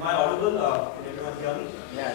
Am I audible? Can everyone hear me? Yeah.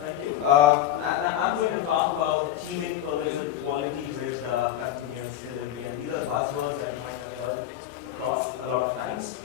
Thank you. I'm going to talk about achieving pervasive quality with continuous delivery, and these are buzzwords that you might have heard across a lot of times.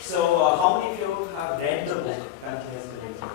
So, how many of you have read the book Continuous Delivery?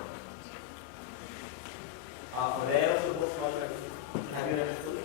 Aware of the book already? Have you read the book?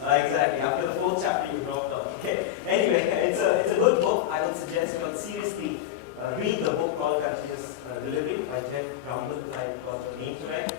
Exactly. After the fourth chapter, you dropped off. Okay. Anyway, it's a good book. I would suggest you seriously read the book called Continuous Delivery by Jeff Brownwood. I got the name correct.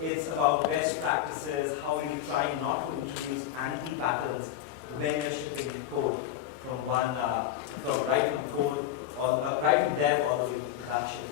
It's about best practices, how you try not to introduce anti-patterns when you're shipping code from from right from code or right from dev all the way to production.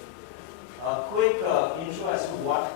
A quick intro as to what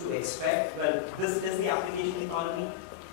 to expect. Well, this is the application economy.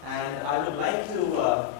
And I would like to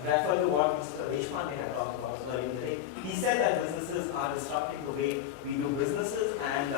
refer to what Mr. Deshpande had talked about earlier today. He said that businesses are disrupting the way we do businesses, and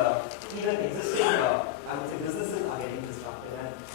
even existing, I would say, businesses are getting disrupted.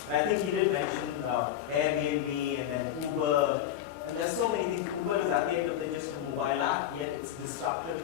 And I think he did mention Airbnb and then Uber, and there's so many things. Uber is at the end of the day just a mobile app, yet it's disrupted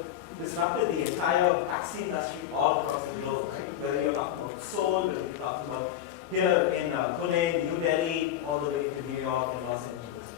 the entire taxi industry all across the globe, right? Whether you're talking about Seoul, whether you're talking about here in Pune, New Delhi, all the way to New York and Los Angeles.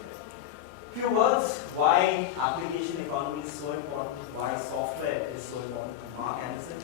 Few words why application economy is so important, why software is so important. Mark Anderson,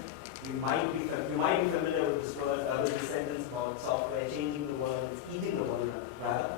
you might be familiar with this word, with the sentence about software changing the world, it's eating the world rather.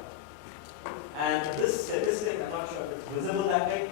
And this statistic, I'm not sure if it's visible that way,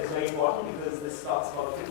is very important because this talks about 50%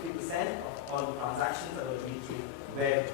of all transactions that are going through web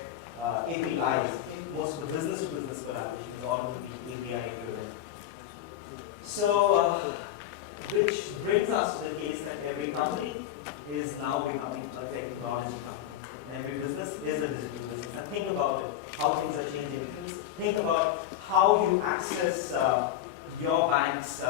APIs. Most of the business-to-business collaboration is all going to be API-driven. So, which brings us to the case that every company is now becoming a technology company. And every business is a digital business. And think about it, how things are changing. Think about how you access your bank's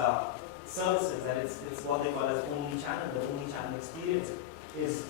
services, and it's what they call as omni-channel. The omni-channel experience is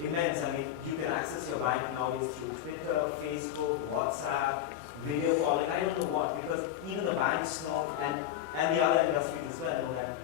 immense. I mean, you can access your bank nowadays through Twitter, Facebook, WhatsApp, video calling, I don't know what, because even the banks know, and the other industries as well know that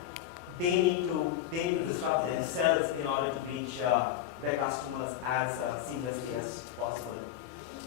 they need to disrupt themselves in order to reach their customers as seamlessly as possible.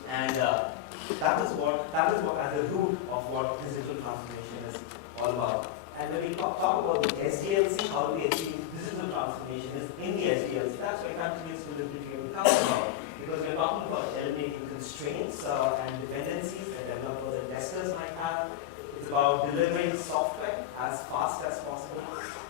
And that is what at the root of what digital transformation is all about. And when we talk about the SDLC, how do we achieve digital transformation is in the SDLC. That's why continuous delivery really comes about. Because we're talking about eliminating constraints and dependencies that developers and testers might have. It's about delivering software as fast as possible.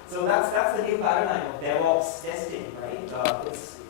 So that's the new paradigm of DevOps testing, right?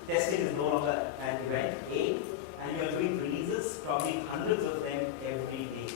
Testing is no longer an event, and you're doing releases, probably hundreds of them every day.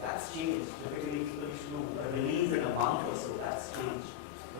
That's changed. Typically, people used to do a release in a month or so. That's changed.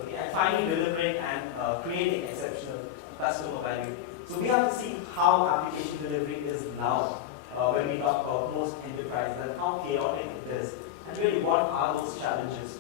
Okay, and finally, delivering and creating exceptional customer value. So we have to see how application delivery is now when we talk about most enterprises and how chaotic it is, and really what are those challenges.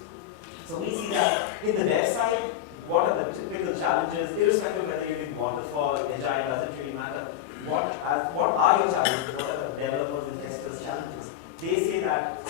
So we see that in the dev side, what are the typical challenges, irrespective of whether you're doing waterfall, agile, doesn't really matter. What are your challenges? What are the developers and testers' challenges? They say that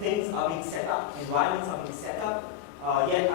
things are being set up, environments are being set up, yet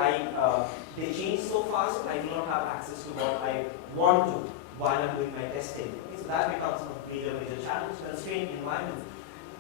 they change so fast, I do not have access to what I want to while I'm doing my testing. Okay, so that becomes a major challenge. Constrained environments.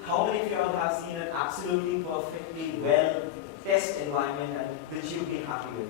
How many of you all have seen an absolutely perfectly well test environment and which you've been happy with?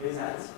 Raise hands.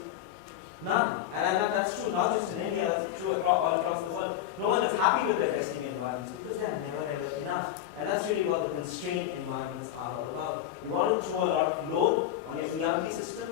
None. And that's true not just in India, that's true all across the world. No one is happy with their testing environments because they're never ever enough. And that's really what the constrained environments are all about. You want to throw a lot of load on your ERP system?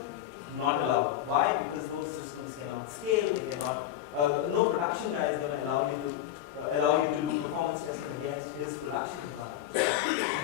Not allowed. Why? Because those systems cannot scale, they cannot, no production guy is going to allow you to do performance testing against his production environment.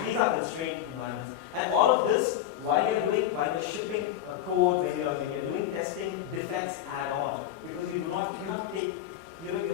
These are constrained environments. And all of this, while you're shipping code, when you're doing testing, defects add on. Because you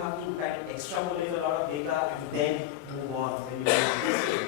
have to kind of extrapolate a lot of data and then move on when you're doing testing.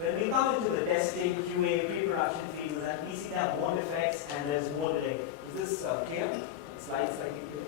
When we come into the testing, QA, pre-production phases, and we see there are more defects and there's more delay. Is this clear? Slides slightly clear?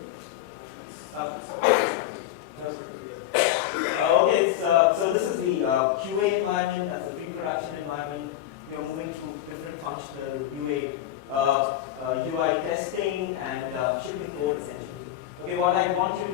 Okay, so this is the QA environment, that's the pre-production environment. You're moving through different functional UI testing and shipping code essentially. Okay, what I want you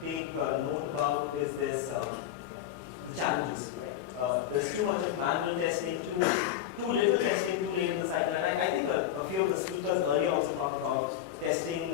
to take note about is this the challenges. Right? There's too much of manual testing, too little testing, too late in the cycle. And I think a few of the speakers earlier also talked about testing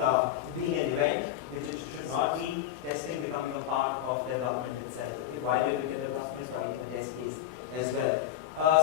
being an event, which it should not be. Testing becoming a part of development itself. Okay, why do we get development? Writing a test case as well.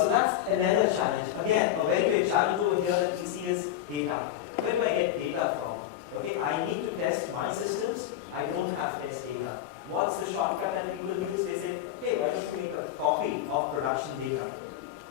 So that's another challenge. Again, a very big challenge over here that we see is data. Where do I get data from? Okay, I need to test my systems. I don't have test data. What's the shortcut that people use? They say, okay, why don't you make a copy of production data?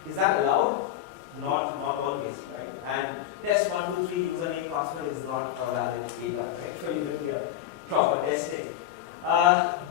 Is that allowed? Not always, right? And test 1, 2, 3 username password is not a valid data, right? So you will get proper testing.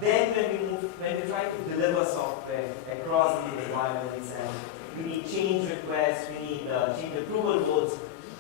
Then when we try to deliver software across these environments and we need change requests, we need change approval modes,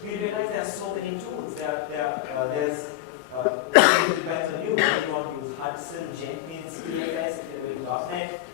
we realize there are so many tools. There's it depends on you. Whether you want to use Hudson, Jenkins, TFS, if you're doing .NET.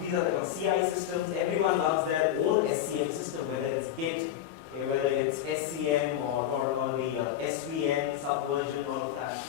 These are the CI systems. Everyone loves their own SCM system, whether it's Git, whether it's SCM or the SVN subversion, all of that.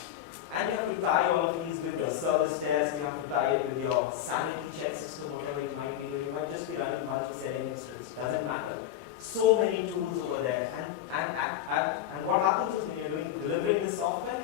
And you have to tie all of these with your service test. You have to tie it with your sanity check system, whatever it might be. You might just be running multi-setting instance. Doesn't matter. So many tools over there. And what happens is when you're delivering this software,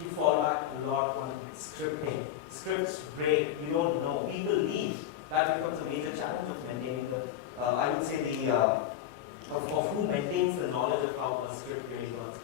you fall back a lot on scripting. Scripts break. You don't know. People leave. That becomes a major challenge of maintaining the, I would say, of who maintains the knowledge of how a script really works.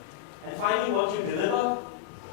And finally, what you deliver,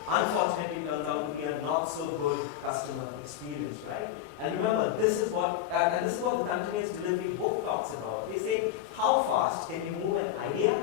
unfortunately, turns out to be a not so good customer experience, right? And remember, this is what the continuous delivery book talks about. They say, how fast can you move an idea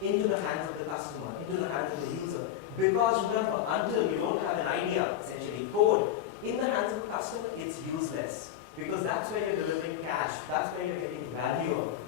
into the hands of the customer, into the hands of the user? Because remember, until you don't have an idea, essentially code, in the hands of the customer, it's useless. Because that's where you're delivering cash. That's where you're getting value out of it.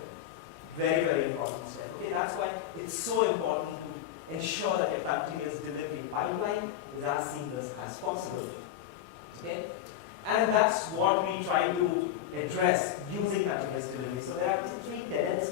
Very, very important step. Okay, that's why it's so important to ensure that your continuous delivery pipeline is as seamless as possible. Okay? And that's what we try to address using continuous delivery. So there are 3 tenets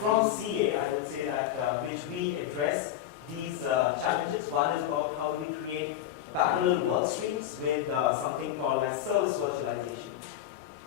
from CA, I would say, that which we address these challenges. One is about how do we create parallel work streams with something called as service virtualization.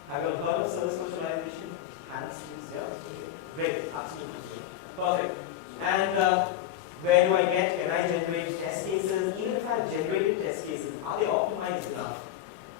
Have you heard of service virtualization? Hands, please, yeah? Great, absolutely. Perfect. And where do I get? Can I generate test cases? Even if I've generated test cases, are they optimized enough?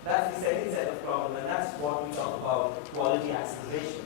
That's the second set of problems, and that's what we talk about quality acceleration.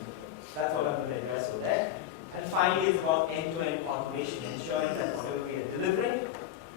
That's what I'm going to address with that. And finally, it's about end-to-end automation, ensuring that whatever we are delivering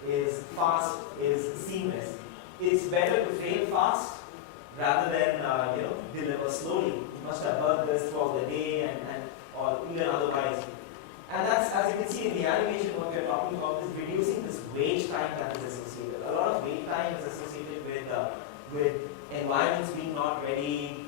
is fast, is seamless. It's better to fail fast rather than deliver slowly. You must have heard this throughout the day or even otherwise. And that's, as you can see in the animation, what we're talking about is reducing this wait time that is associated. A lot of wait time is associated with environments being not ready,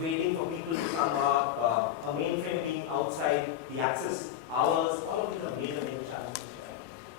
waiting for people to come up, a mainframe being outside the access hours. All of these are major challenges.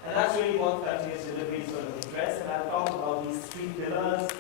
And that's really what continuous delivery is going to address. And I'll talk about these 3 pillars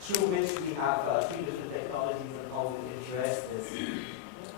through which we have 3 different technologies and how we address this.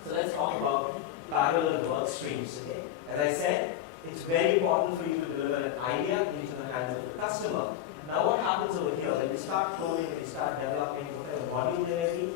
So let's talk about parallel work streams. Okay? As I said, it's very important for you to deliver an idea into the hands of the customer. Now what happens over here, when you start coding, when you start developing whatever module there may be,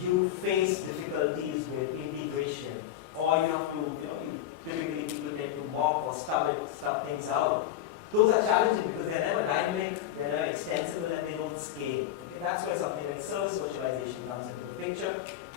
you face difficulties with integration, or you have to, typically people tend to mock or stub things out. Those are challenging because they're never dynamic, they're never extensible, and they don't scale. Okay? That's where something like service virtualization comes into the picture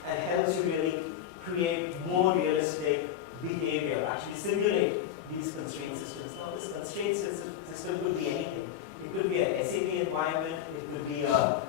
and helps you really create more realistic behavior, actually simulate these constraint systems. Now this constraint system could be anything. It could be an SAP environment, it could be a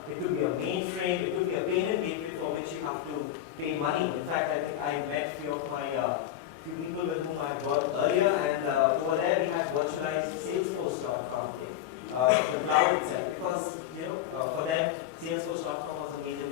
mainframe, it could be a payment gateway for which you have to pay money. In fact, I think I met few people with whom I worked earlier, and over there we had virtualized Salesforce.com, the cloud itself, because for them Salesforce.com was a major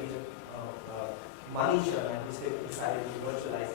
money churn, which they decided to virtualize.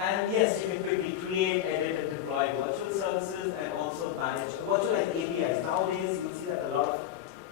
And yes, you can quickly create, edit, and deploy virtual services, and also manage virtualized APIs. Nowadays, you see that a lot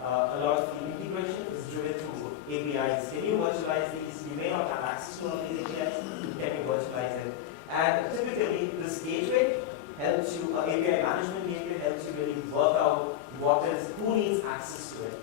of the integration is driven through APIs. Can you virtualize these? You may not have access to all these APIs. Can you virtualize it? And typically, this gateway helps you. API management gateway helps you really work out who access to it.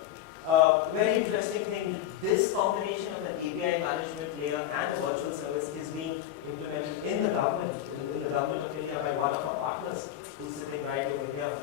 Very interesting thing, this combination of the API management layer and the virtual service is being implemented in the government, in the government of India by one of our partners who's sitting right over here.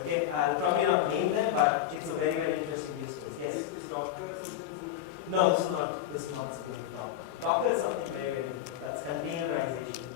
Okay, I'll probably not name them, but it's a very, very interesting use case. Yes? Is Docker something? No, this is not something Docker. Docker is something very, very different. That's containerization.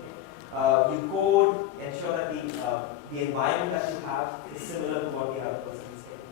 You code, ensure that the environment that you have is similar to what the other person is getting.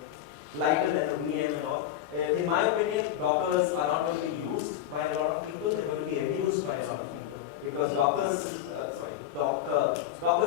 Lighter than the VM and all. In my opinion, Dockers are not going to be used by a lot of people, they're going to be abused by a lot of people. Because Docker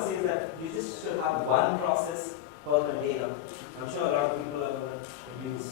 says that you just should have one process per container. I'm sure a lot of people are going to use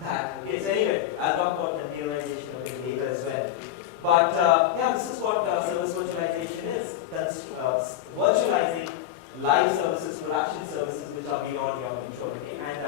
that. Okay, so anyway, I'll talk about containerization a bit later as well. But yeah, this is what service virtualization is. That's virtualizing live services, production services which are beyond your control. Okay? And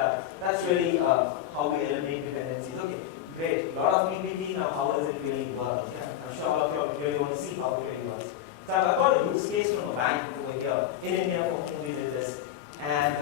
that's really how we eliminate dependencies. Okay, great. A lot of PPT. Now, how does it really work? Yeah? I'm sure all of you really want to see how it really works. So I've got a use case from a bank over here in India for whom we did this. And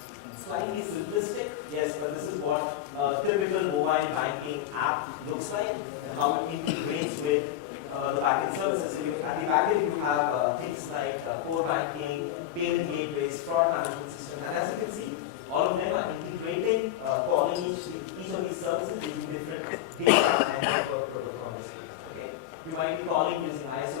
slightly simplistic, yes, but this is what a typical mobile banking app looks like and how it integrates with the backend services. So at the backend, you have things like core banking, payment gateways, fraud management system, and as you can see, all of them are integrating, calling each of these services using different data and network protocols. Okay, you might be calling using ISO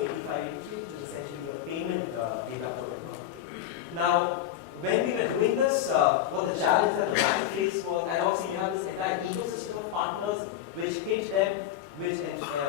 8583, which is essentially a payment data protocol. Now, when we were doing this, what the challenge that the bank faced was, and also you have this entire ecosystem of partners which hit them, which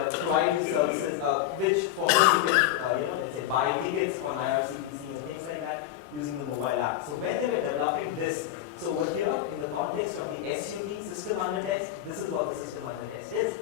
provide these services, which for whom you can, let's say, buy tickets on IRCTC and things like that using the mobile app. So when they were developing this, so over here in the context of the SUT, system under test, this is what the system under test is.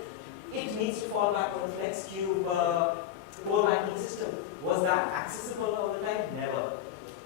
It needs to fall back on the FlexCube core banking system. Was that accessible all the time? Never.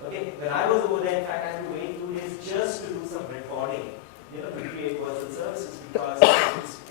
Okay, when I was over there, in fact, I had to wait 2 days just to do some recording, to create virtual services because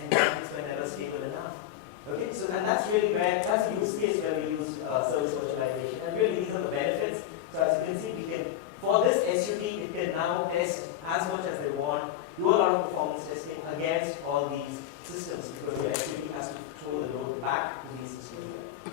environments were never stable enough. Okay, so and that's really where, that's the use case where we use service virtualization. And really, these are the benefits. So as you can see, we can, for this SUT, it can now test as much as they want, do a lot of performance testing against all these systems because the SUT has to throw the load back to these systems.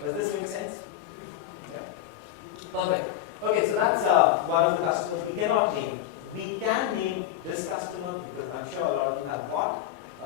Does this make sense? Yeah. Perfect. Okay, so that's one of the customers we cannot name. We can name this customer because I'm sure a lot of you have bought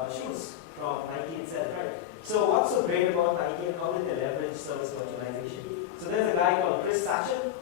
shoes from Nike itself, right? So what's so great about Nike and how did they leverage service virtualization? So there's a guy called Chris Satchel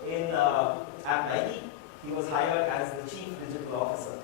at Nike. He was hired as the chief digital officer.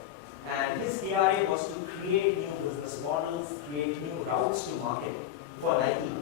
And his KRA was to create new business models, create new routes to market for Nike,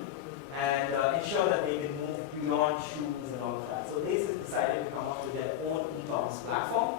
and ensure that they can move beyond shoes and all of that. So they decided to come up with their own e-commerce platform.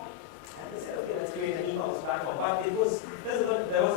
And they said, okay, let's create an e-commerce platform. But there was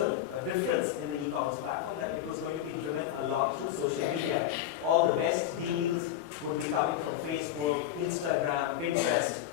a difference in the e-commerce platform that it was going to be driven a lot through social media. All the best deals would be coming from Facebook, Instagram, Pinterest,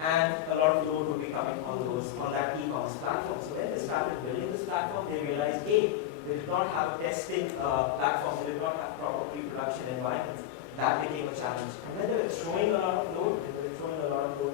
and a lot of load would be coming on that e-commerce platform. So when they started building this platform, they realized, hey, they did not have a testing platform, they did not have proper pre-production environments. That became a challenge. And when they were throwing a lot of load,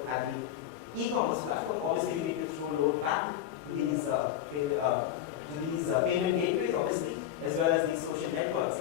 at the e-commerce platform, obviously you need to throw load back to these payment gateways, obviously, as well as these social networks.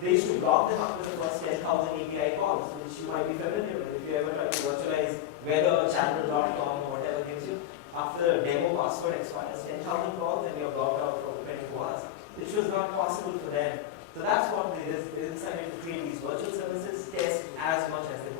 They used to block them after the first 10,000 API calls, which you might be familiar with. If you ever try to virtualize weather, channel.com, or whatever gives you, after the demo password expires, 10,000 calls and you're blocked out for 24 hours, which was not possible for them. So that's what they did. They decided to create these virtual services, test as much as they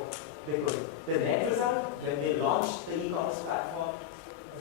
could. The net result, when they launched the e-commerce platform,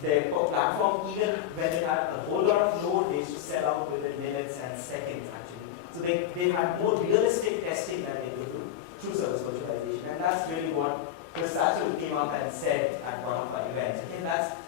their platform, even when they had a whole lot of load, they used to sell out within minutes and seconds actually. So they had more realistic testing than they could do through service virtualization. And that's really what Chris Satchel came up and said at one of our events. Okay,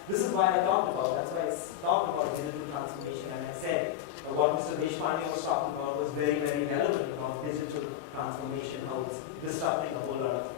this is why I talked about, that's why I talked about digital transformation, and I said what Mr. Deshpande was talking about was very, very relevant about digital transformation, how it's disrupting a whole lot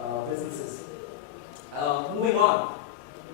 of businesses. Moving on,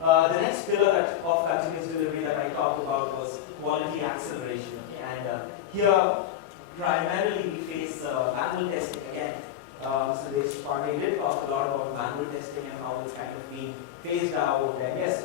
the next pillar of continuous delivery that I talked about was quality acceleration. Okay? And here, primarily we face manual testing again. Mr. Deshpande did talk a lot about manual testing and how it's kind of being phased out. And yes,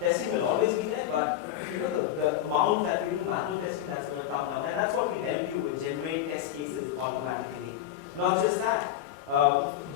testing will always be there, but the amount that we do manual testing, that's going to come down. And that's what we help you with, generate test cases automatically. Not just that,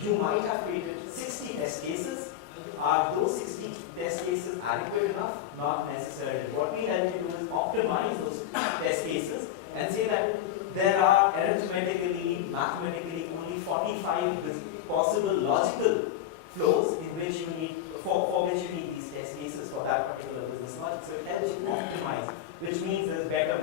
you might have created 60 test cases. Are those 60 test cases adequate enough? Not necessarily. What we help you do is optimize those test cases and say that there are arithmetically, mathematically only 45 possible logical flows in which you need, for which you need these test cases for that particular business logic. So it helps you optimize, which means there's better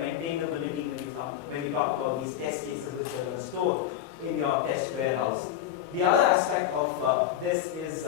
maintainability when you talk about these test cases which are going to store in your test warehouse. The other aspect of this is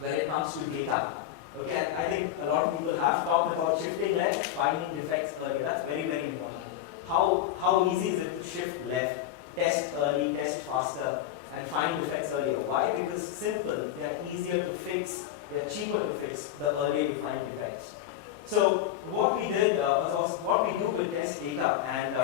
when it comes to data. Okay, and I think a lot of people have talked about shifting left, finding defects earlier. That's very, very important. How easy is it to shift left, test early, test faster, and find defects earlier? Why? Because simple, they are easier to fix, they are cheaper to fix the earlier you find defects. So what we did was what we do with test data, and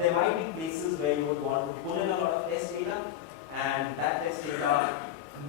there might be places where you would want to pull in a lot of test data, and that test data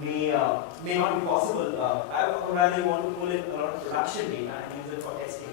may not be possible, or rather you want to pull in a lot of production data and use it for testing.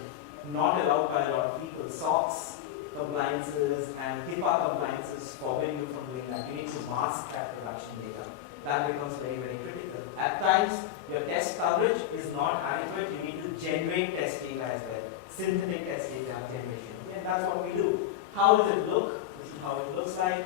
Not allowed by a lot of people. SOX compliances and HIPAA compliances forbid you from doing that. You need to mask that production data. That becomes very, very critical. At times, your test coverage is not adequate. You need to generate test data as well. Synthetic test data generation. And that's what we do. How does it look? This is how it looks like.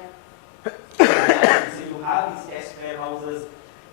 So you have these test warehouses.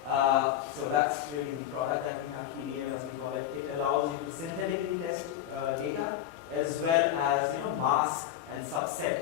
So that's really the product that we have, PDM as we call it. It allows you to synthetically test data as well as mask and subset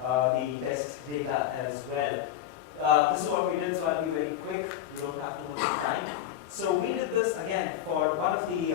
the test data as well. This is what we did, so I'll be very quick. We don't have too much time. So we did this again for one of the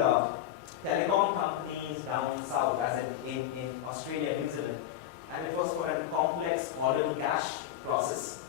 telecom companies down south, as in Australia, New Zealand, and it was for a complex order to cash process.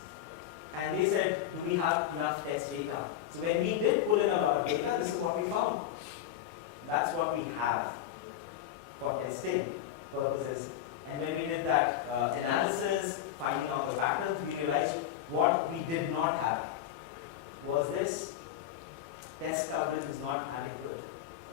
And they said, do we have enough test data? So when we did pull in a lot of data, this is what we found. That's what we have for testing purposes. And when we did that analysis, finding out the patterns, we realized what we did not have was this: test coverage is not adequate.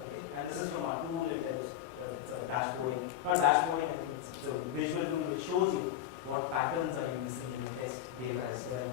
Okay? And this is from our tool. It's a dashboarding, not dashboarding, I think it's a visual tool which shows you what patterns are you missing in the test data as well.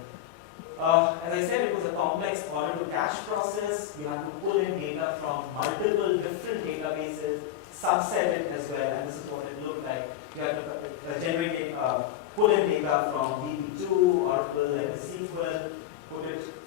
As I said, it was a complex order to cash process. You have to pull in data from multiple different databases, subset it as well, and this is what it looked like. You have to pull in data from DB2, Oracle, and SQL,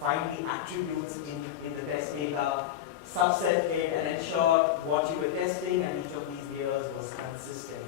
find the attributes in the test data, subset it, and ensure what you were testing and each of these layers was consistent.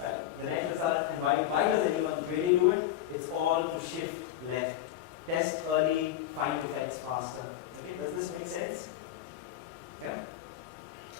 Right? The net result, and why does anyone really do it? It's all to shift left. Test early, find defects faster. Okay, does this make sense? Yeah?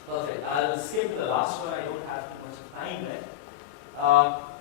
Perfect. I'll skip to the last one. I don't have too much time left.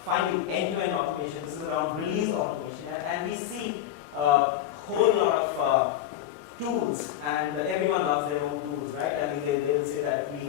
Finding end-to-end automation. This is around release automation, and we see a whole lot of tools, and everyone loves their own tools, right? I mean, they will say that we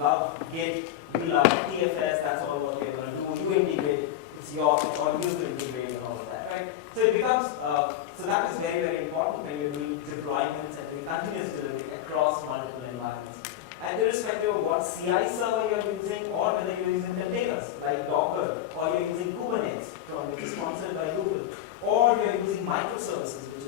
love Git, we love TFS. That's all what we're going to do. You integrate. It's all you to integrate and all of that, right? So it becomes, so that is very, very important when you're doing deployments and doing continuous delivery across multiple environments. And irrespective of what CI server you're using, or whether you're using containers like Docker, or you're using Kubernetes, which is sponsored by Google, or you're using microservices, which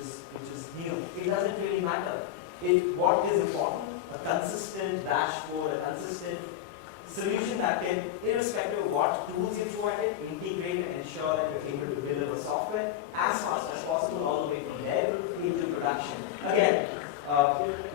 is new. It doesn't really matter. What is important? A consistent dashboard, a consistent solution that can, irrespective of what tools you throw at it, integrate and ensure that you're able to deliver software as fast as possible, all the way from there into production. Again,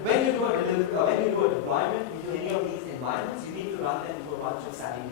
when you do a deployment into any of these environments, you need to run them through a bunch of sanity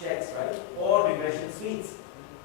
checks, right? Or regression suites.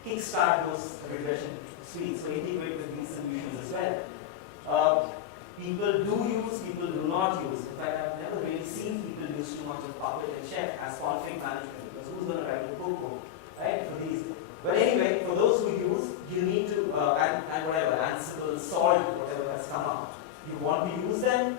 Kickstart those regression suites, so integrate with these solutions as well. People do use, people do not use. In fact, I've never really seen people use too much of Puppet and Chef as config management, because who's going to write the code, right, for these? But anyway, for those who use, you need to, and whatever, Ansible, Salt, whatever has come up. You want to use them?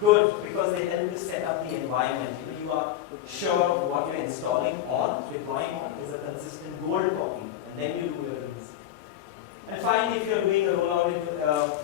Good, because they help you set up the environment. You are sure of what you're installing on, deploying on, is a consistent gold copy, and then you do your release. And finally, if you're doing a rollout into,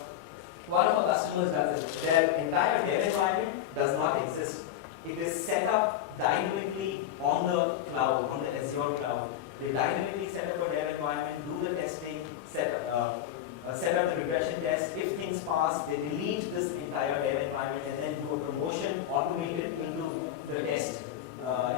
one of our customers does it. Their entire dev environment does not exist. It is set set up dynamically on the cloud, on the Azure cloud. They dynamically set up a dev environment, do the testing, set up the regression test. If things pass, they delete this entire dev environment and then do a promotion, automate it into the test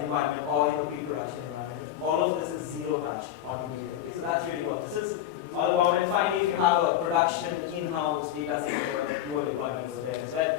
environment or in the pre-production environment. All of this is zero touch automated. Okay, so that's really what this is all about. And finally, if you have a production in-house data center, your deployment over there as well.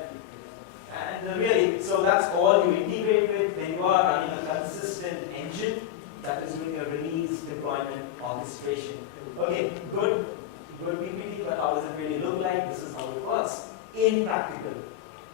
And really, so that's all you integrate with when you are running a consistent engine that is doing a release, deployment, orchestration. Okay, good PPT, but how does it really look like? This is how it works in practical.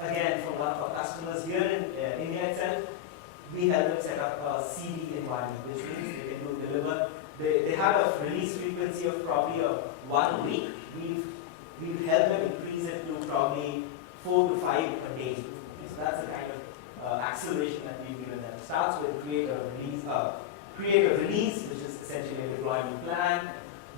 Again, from one of our customers here in India itself, we help them set up a CD environment, which means they can deliver. They have a release frequency of probably 1 week. We've helped them increase it to probably 4 to 5 a day. So that's the kind of acceleration that we've given them. It starts with create a release, which is essentially a deployment plan.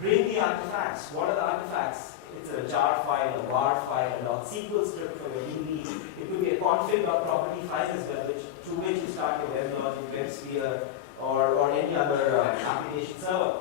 Bring the artifacts. What are the artifacts? It's a jar file, a var file, a .SQL script for your UV. It could be a config.property file as well, through which you start your WebLogic, WebSphere, or any other application server.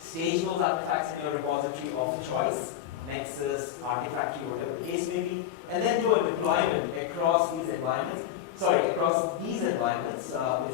Stage those artifacts in your repository of choice, Nexus, Artifactory, whatever the case may be, and then do a deployment across these environments, which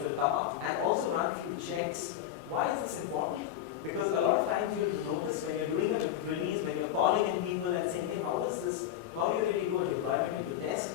will come up, and also run a few checks. Why is this important? Because a lot of times you'll notice when you're doing a release, when you're calling in people and saying, hey, how do you really do a deployment into test?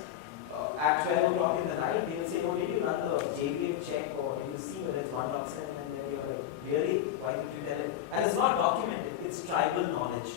At 12 o'clock in the night, they will say, oh, did you run the JVM check, or did you see whether it's 1.7? And then you're like, really? Why did you tell it? And it's not documented, it's tribal knowledge,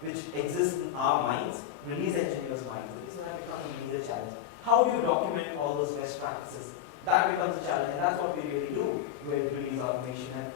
which exists in our minds, release engineers' minds. So that becomes a major challenge. How do you document all those best practices? That becomes a challenge, and that's what we really do with release automation.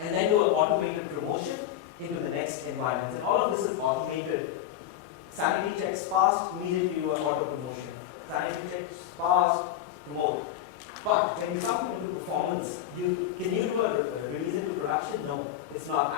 And then do an automated promotion into the next environment. And all of this is automated. Sanity checks fast, immediately do an auto promotion. Sanity checks fast, promote. But when you come into performance, can you do a release into production? No, it's not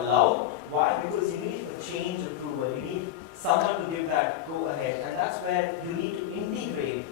allowed. Why? Because you need a change approval. You need someone to give that go ahead. And that's where you need to integrate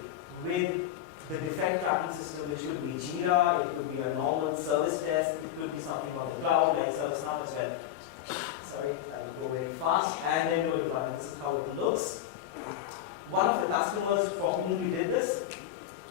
with the defect tracking system, which could be Jira, it could be a normal service test, it could be something on the cloud like ServiceNow as well. Sorry, I will go very fast. And then do a deployment. This is how it looks. One of the customers for whom we did this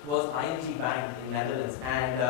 was ING Bank in Netherlands, and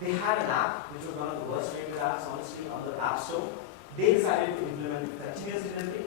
they had an app which was one of the worst rated apps, honestly, on the App Store. They decided to implement continuous delivery,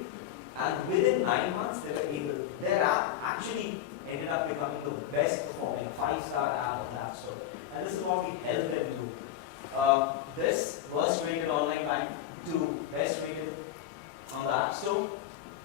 and within 9 months, they were able. Their app actually ended up becoming the best performing 5-star app on the App Store. And this is what we helped them do. This worst rated online bank to best rated on the App Store.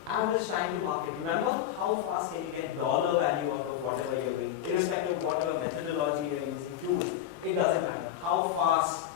Average time to market. Remember how fast can you get dollar value out of whatever you're doing, irrespective of whatever methodology you're using, tools. It doesn't matter. How fast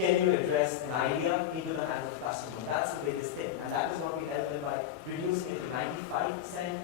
can you address an idea into the hands of the customer? That's the biggest thing. And that is what we help them by reducing it to 95%,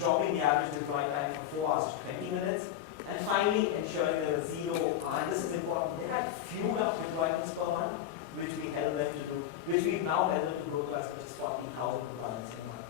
dropping the average deploy time from 4 hours to 20 minutes, and finally ensuring there was zero, and this is important, they had few deployments per month, which we help them to do, which we've now helped them to grow to as much as 40,000 deployments in a month.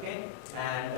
Okay? And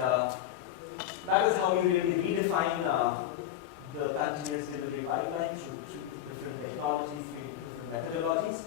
that is how you really redefine the continuous delivery pipeline through different technologies, through different methodologies.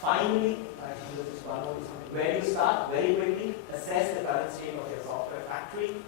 Finally, actually, just one more. Where you start, very quickly, assess the current state of your software factory.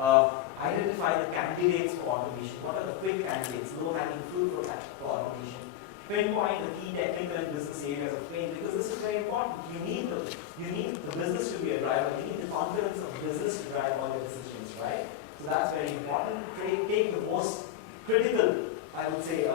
Identify the candidates for automation. What are the quick candidates, low-hanging fruit for automation? Pinpoint the key technical and business areas of pain, because this is very important. You need the business to be a driver. You need the confidence of business to drive all your decisions, right? So that's very important. Take the most critical, I would say,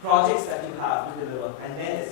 projects that you have to deliver, and then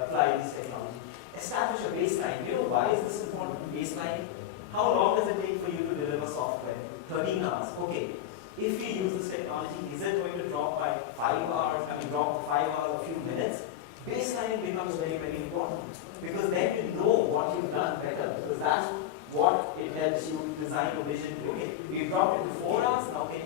apply these technologies. Establish a baseline. You know, why is this important? Baseline. How long does it take for you to deliver software? 13 hours. Okay. If we use this technology, is it going to drop by 5 hours? Drop 5 hours, a few minutes? Baselining becomes very, very important, because then you know what you've done better, because that's what it helps you design a vision. Okay, we've dropped it to 4 hours, now can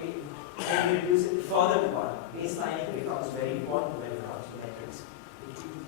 we reduce it further to 1? Baselining becomes very important when it comes to metrics.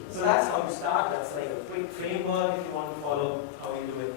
So that's how you start. That's like a quick framework if you want to follow how you do it.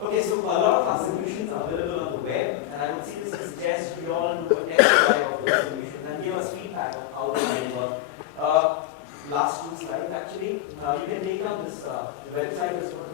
Okay, so a lot of our solutions are available on the web, and I would seriously suggest we all do a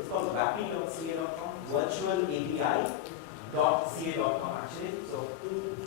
It's called vapi.ca.com, virtualapi.ca.com actually. So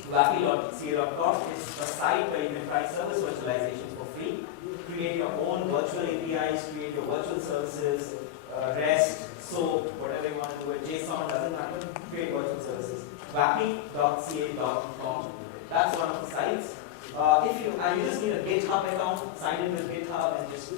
vapi.ca.com is a site where you can try service virtualization for free. Create your own virtual APIs, create your virtual services, REST, SOAP, whatever you want to do it, JSON, doesn't matter, create virtual services. vapi.ca.com, that's one of the sites. If you just need a GitHub account, sign in with GitHub and just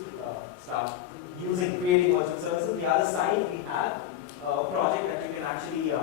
start creating virtual services. The other side we have a project that you can actually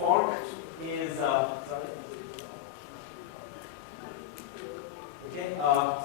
fork is, okay,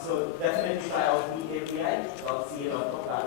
so definitely try out eapi.ca.com.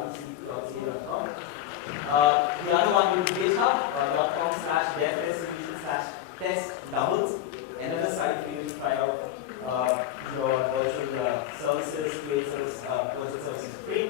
The other one will be github.com/dev-solution/test-doubles. Another site for you to try out your virtual services, create virtual services free.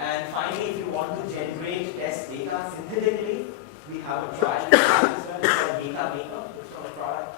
And finally, if you want to generate test data synthetically, we have a trial as well. It's called Data Maker. It's from a product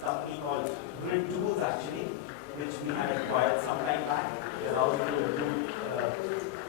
company called Grid Tools actually, which we had acquired some time back. It allows you to do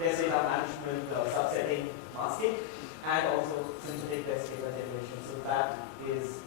test data management, subsetting, masking, and also synthetic test data generation. So that is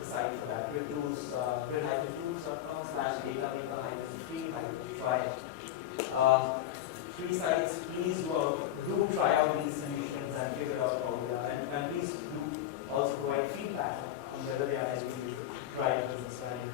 the site for that. grid-tools.com/datamaker-free-try it. Free sites, please do try out these solutions and figure out how they are. And please do also provide feedback on whether they are helping you try business planning.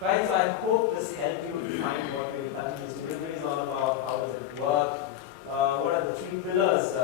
Right, so I hope this helped you define what continuous delivery is all about, how does it work, what are the three pillars,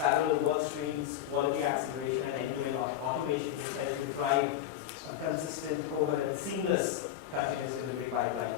parallel work streams, quality acceleration, and end-to-end automation to help you drive a consistent, coherent, seamless continuous delivery pipeline.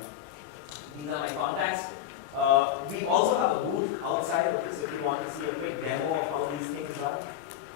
These are my contacts. We also have a booth outside of this if you want to see a quick demo of how these things run.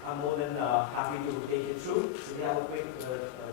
I'm more than happy to take you through. So we have a quick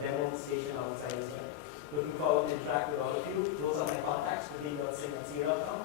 demo station outside as well. Looking forward to interact with all of you. Those are my contacts, pratik.singh@ca.com.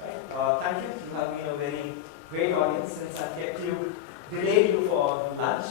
Right? Thank you. You have been a very great audience since I've delayed you for lunch.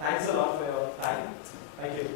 Thanks a lot for your time. Thank you.